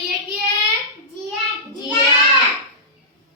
ये किए जिया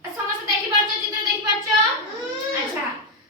समस्त देखि पाछो चित्र देखि पाछो अच्छा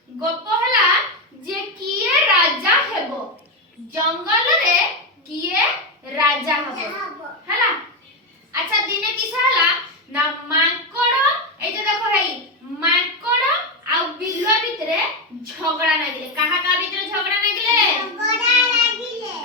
गप हला जे किए राजा हेबो जंगल रे किए राजा हेबो हला अच्छा दिने किसा हला ना माकड़ ए जे देखो हेई माकड़ आ बिल्वा भितरे झगड़ा लागिले कहा का भितरे झगड़ा लागिले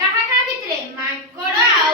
कहा का भितरे माकड़ आ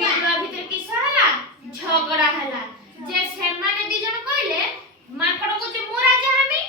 बिल्वा भितरे किसा हला झगड़ा हला जे से माने दी जण कहले माकड़ को जे मु राजा हमी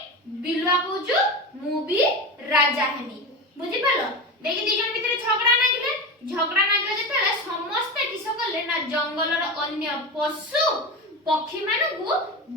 बिल्वा को जो मु भी राजा हमी बुझि पालो देखि दी जण भितरे झगड़ा लागिले जेतले समस्त किस कले ना जंगलर अन्य पशु पक्षी मानकु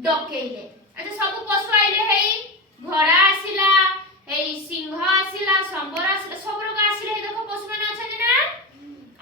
डकेइले अच्छा सब पशु आइले हेई घोड़ा आसिला हेई सिंह आसिला संबर आसिला सब लोग आसिले हे देखो पशु माने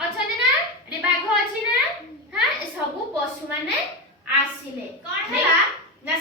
अछन ना रे बाघ अछि ना हां ए सब पशु माने आसिले कोन हला ना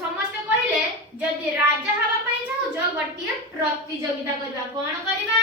समस्त कहिले जदी राजा हवा पई जाऊ जो गटिए प्रतियोगिता करबा कोन करबा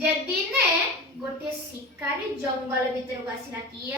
जे दिने गोटे शिकारी जंगल भीतर को आसिला किए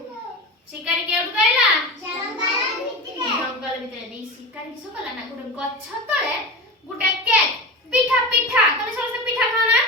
शिकारी के उठ गइला जंगल भीतर नहीं शिकारी किस कला ना गोटे गछ तळे गोटे केक पिठा तमे समस्त पिठा खाओ ना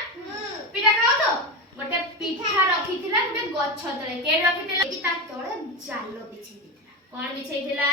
पिठा खाओ तो गोटे पिठा रखिथिला गोटे गछ तळे के रखिथिला कि ता तळे जाल बिछै दिथिला कोन बिछै दिला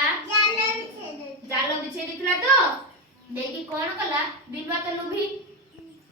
जाल बिछै दिथिला तो देखि कोन कला बिलवा तो लुभी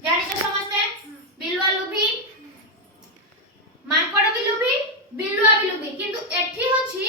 जानि तो समझते बिलवा लुभी माकड़ भी लुभी बिलवा भी लुभी किंतु एठी होछि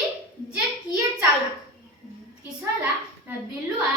जे किए चाला किसला ना बिलवा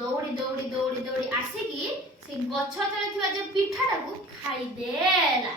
दौड़ी आसी की से गछ तले थिबा जे पिठाटा को खाई देला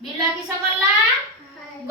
बिलवा किस करला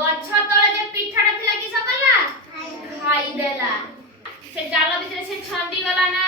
गछ तले जे पिठाटा थिला किस करला खाई देला से जाल भितर से छंदी गला ना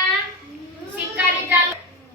शिकारी जाल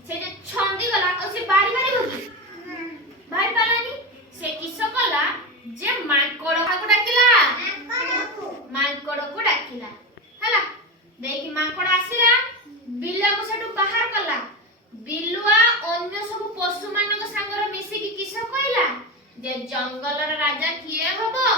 से जे छंदी गला और से बारी होगी बारी पालानी से किस कला जे माकड़ को डाकिला हला देखि माकड़ आसिला बिल्ला को सेटु बाहर कला बिलुआ अन्य सब पशु मानक संगर मिसी की किस कहला जे जंगलर राजा किए हबो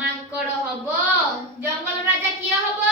माकड़ हबो जंगल राजा किए हबो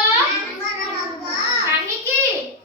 काहे की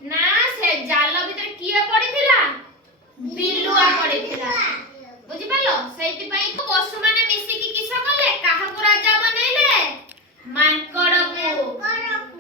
ना से जाल भीतर किए पड़िथिला बिलुआ पड़िथिला बुझि पालो सेति पई पशु माने मिसी की किस कले काहा को राजा बनेले माकड़ को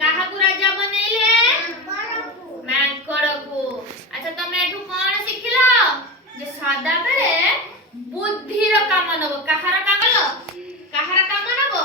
काहा को राजा बनेले माकड़ को अच्छा तमे एठु कोन सिखिलो जे सदा बेले बुद्धिर काम नबो काहार काम नबो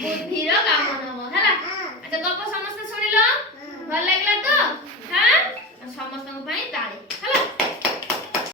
बुद्धिर काम नबो हला अच्छा गप समस्त सुनिलो भल लागला